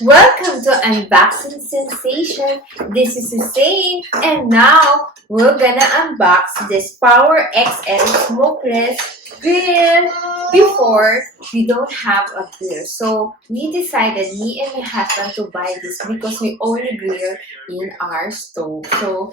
Welcome to Unboxing Sensation. This is Suzanne, and now we're gonna unbox this Powerxl smokeless grill. Before, we don't have a grill, so we decided, me and my husband, to buy this because we only grill in our stove. So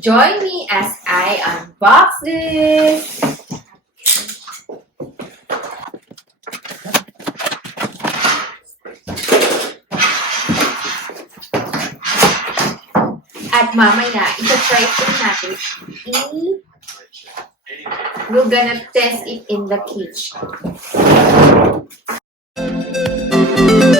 join me as I unbox this. At mamaya, ita-try po natin. We're gonna test it in the kitchen.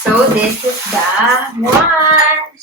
So this is the one.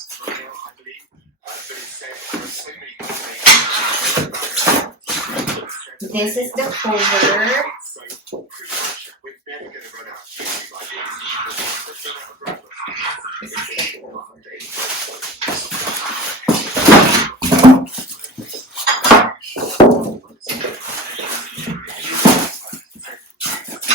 This is the cover.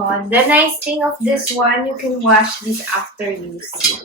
Oh, the nice thing of this one, you can wash this after using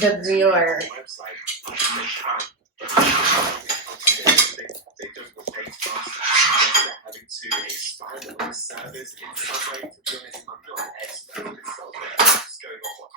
the griller.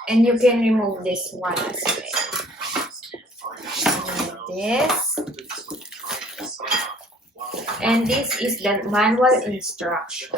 And you can remove this one as well. Like this. And this is the manual instruction.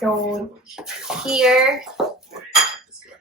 So here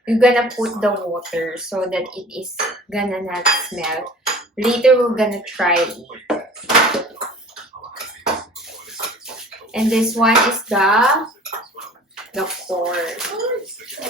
you're gonna put the water so that it is gonna not smell. Later we're gonna try it. And this one is the cord. I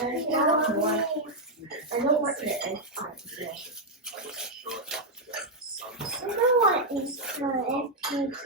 don't want the egg part yet.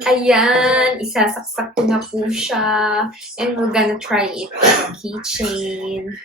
Ayan, isasaksak ko na po siya. And we're gonna try it in the kitchen.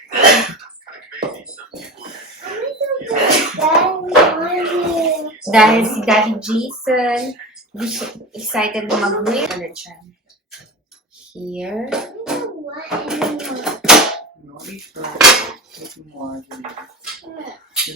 Dahil si Daddy Jason excited na mag-grill. Here.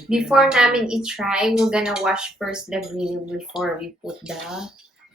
Before namin i-try, we're gonna wash first the grill before we put the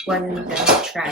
one we're gonna try.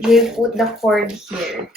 We'll put the cord here.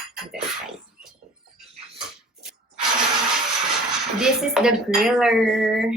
This is the griller.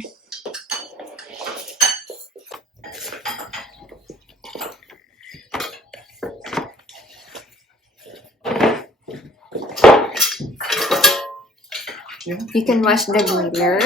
You can wash the griller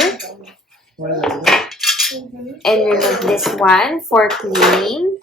and remove this one for cleaning,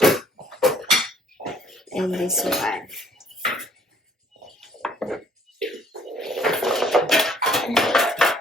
and this one.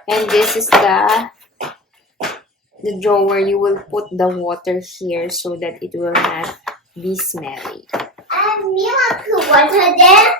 And this is the drawer. You will put the water here so that it will not be smelly. You want to put water there?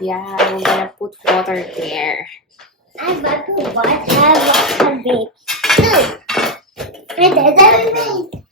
Yeah, we're gonna put water there. I'm going to put water big. And there's everything.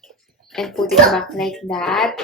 And put it back like that.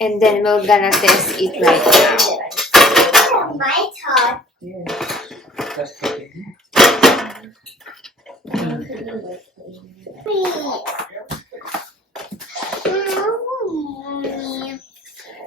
And then we're gonna test it right now. My turn.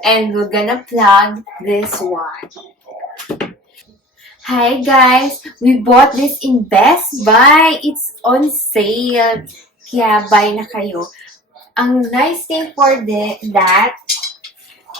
And we're gonna plug this one. Hi guys! We bought this in Best Buy. It's on sale. Kaya buy na kayo. Ang nice thing for that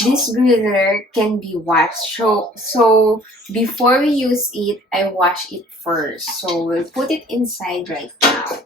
this griller can be washed. So before we use it, I wash it first. So we'll put it inside right now.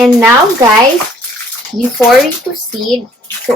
And now guys, before we proceed to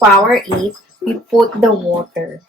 power it, we put the water.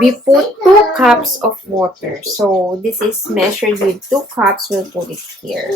We put 2 cups of water. So this is measured with 2 cups. We'll put it here.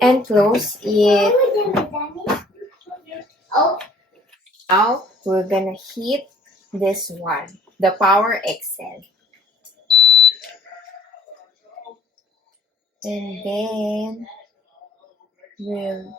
And close it. Now we're gonna heat this one, the Powerxl. And then we'll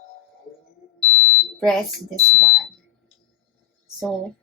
press this one. So,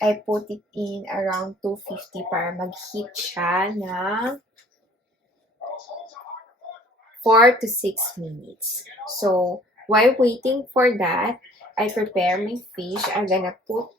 I put it in around 250 para mag-heat siya ng 4 to 6 minutes. So, while waiting for that, I prepare my fish. I'm gonna put,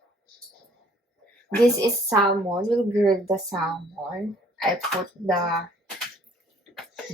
this is salmon. We'll grill the salmon. I put the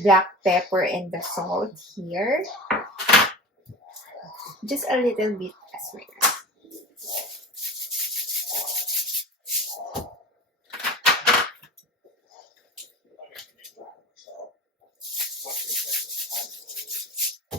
black pepper and the salt here. Just a little bit as well.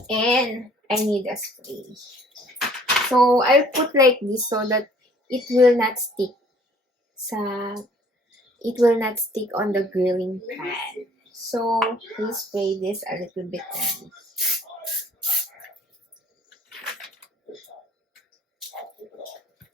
And I need a spray. So, I'll put like this so that it will not stick on the grilling pan. So, we'll spray this a little bit only.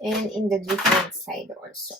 And in the different side also.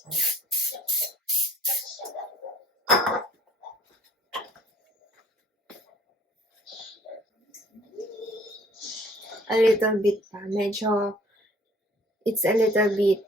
A little bit pa. Medyo, it's a little bit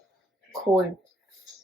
cold.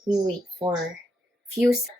We wait for few seconds.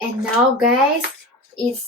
And now, guys, it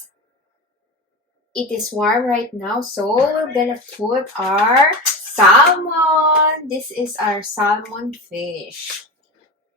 is warm right now. So, we're gonna put our salmon. This is our salmon fish.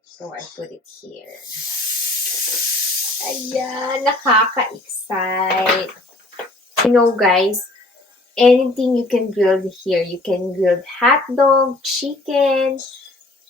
So, I put it here. Ayan, nakaka-excite. You know, guys, anything you can grill here. You can grill hot dog, chicken,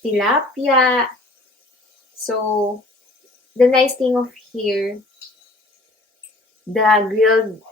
tilapia. So, the nice thing of here, the grilled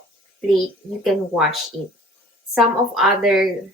plate, you can wash it. Some of other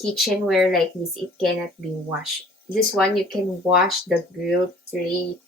kitchenware like this, it cannot be washed. This one, you can wash the grilled plate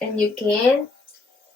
and you can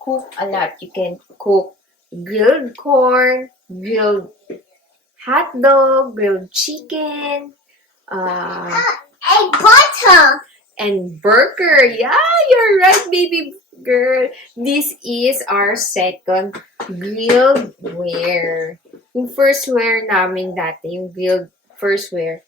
cook a lot. You can cook grilled corn, grilled hot dog, grilled chicken, And butter. and burger. Yeah, you're right, baby girl. This is our second grilled ware. Yung first ware namin dati, yung grilled first ware.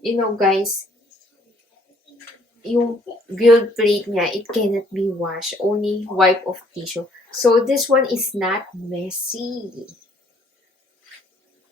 You know, guys, yung grilled plate niya, it cannot be washed. Only wipe of tissue. So, this one is not messy.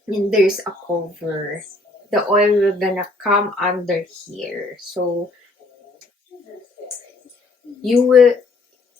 And there's a cover. The oil will gonna come under here. So,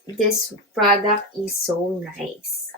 this product is so nice.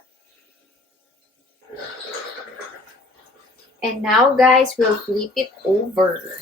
And now, guys, we'll flip it over.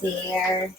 There.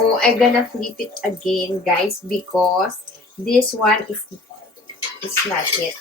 Oh, I'm gonna flip it again, guys, because this one is not yet.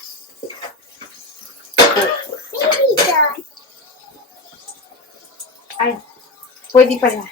Baby done. Ay, pwede pala.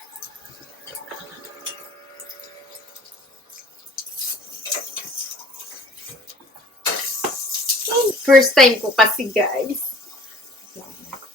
First time ko kasi, guys.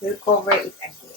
We'll cover it again.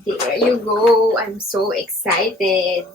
There you go. I'm so excited.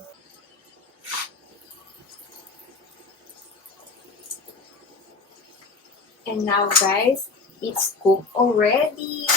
And now, guys, it's cooked already.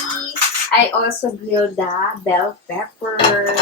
I also grilled the bell pepper.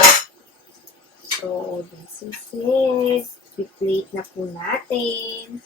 So, this is it. I-plate na po natin.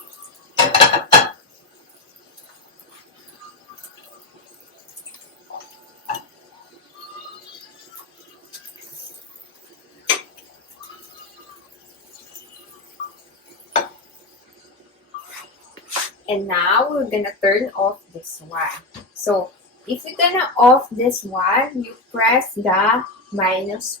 And now, we're gonna turn off this one. So, if you're gonna off this one, you press the minus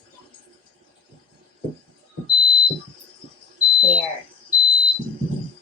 here.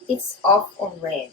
It's off already.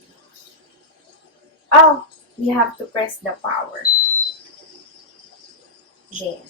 Oh, we have to press the power. There.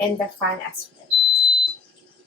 And the fan as well.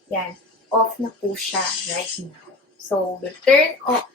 Yan. Off na po siya right now. So, we'll turn off.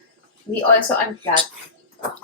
We also unplug.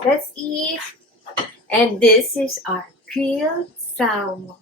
That's it. And this is our grilled salmon.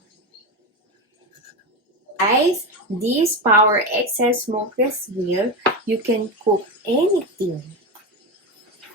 Guys, this Powerxl smokeless grill, you can cook anything.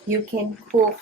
You can cook.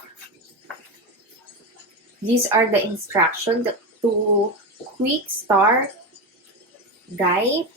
These are the instructions to quick start guide.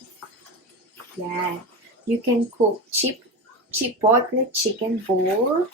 Yeah, you can cook chipotle chicken bowl,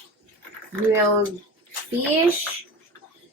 grilled fish,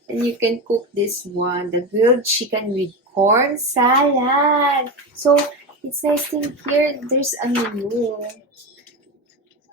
and you can cook this one, the grilled chicken with corn salad. So it's nice thing here. There's a menu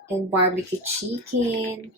and barbecue chicken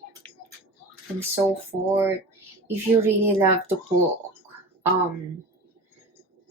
and so forth. If you really love to cook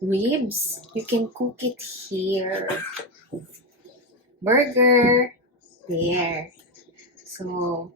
ribs, you can cook it here. Burger, there. So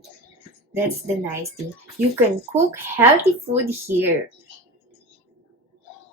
that's the nice thing. You can cook healthy food here.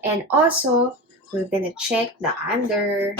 And also, we're gonna check the under.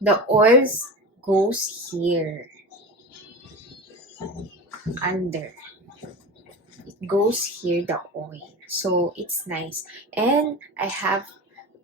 The oils goes here. Under. It goes here, the oil. So it's nice. And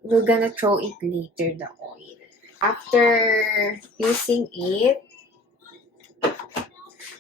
we're gonna throw it later, the oil. After using it,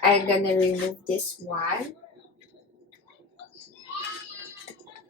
I'm gonna remove this one.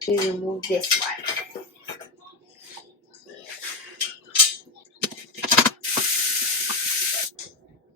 We remove this one.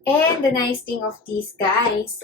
And the nice thing of these guys,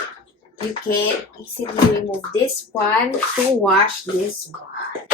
you can easily remove this one to wash this one.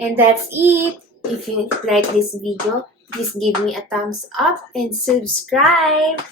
And that's it. If you like this video, please give me a thumbs up and subscribe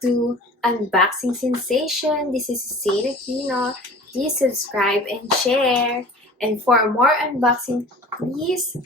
to Unboxing Sensation. This is Suzanne Aquino. Please subscribe and share. And for more unboxing, please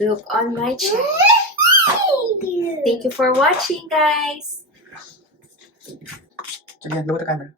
look on my channel. Thank you for watching, guys. Again, look at the camera.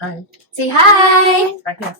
Hi. Say hi. Right here.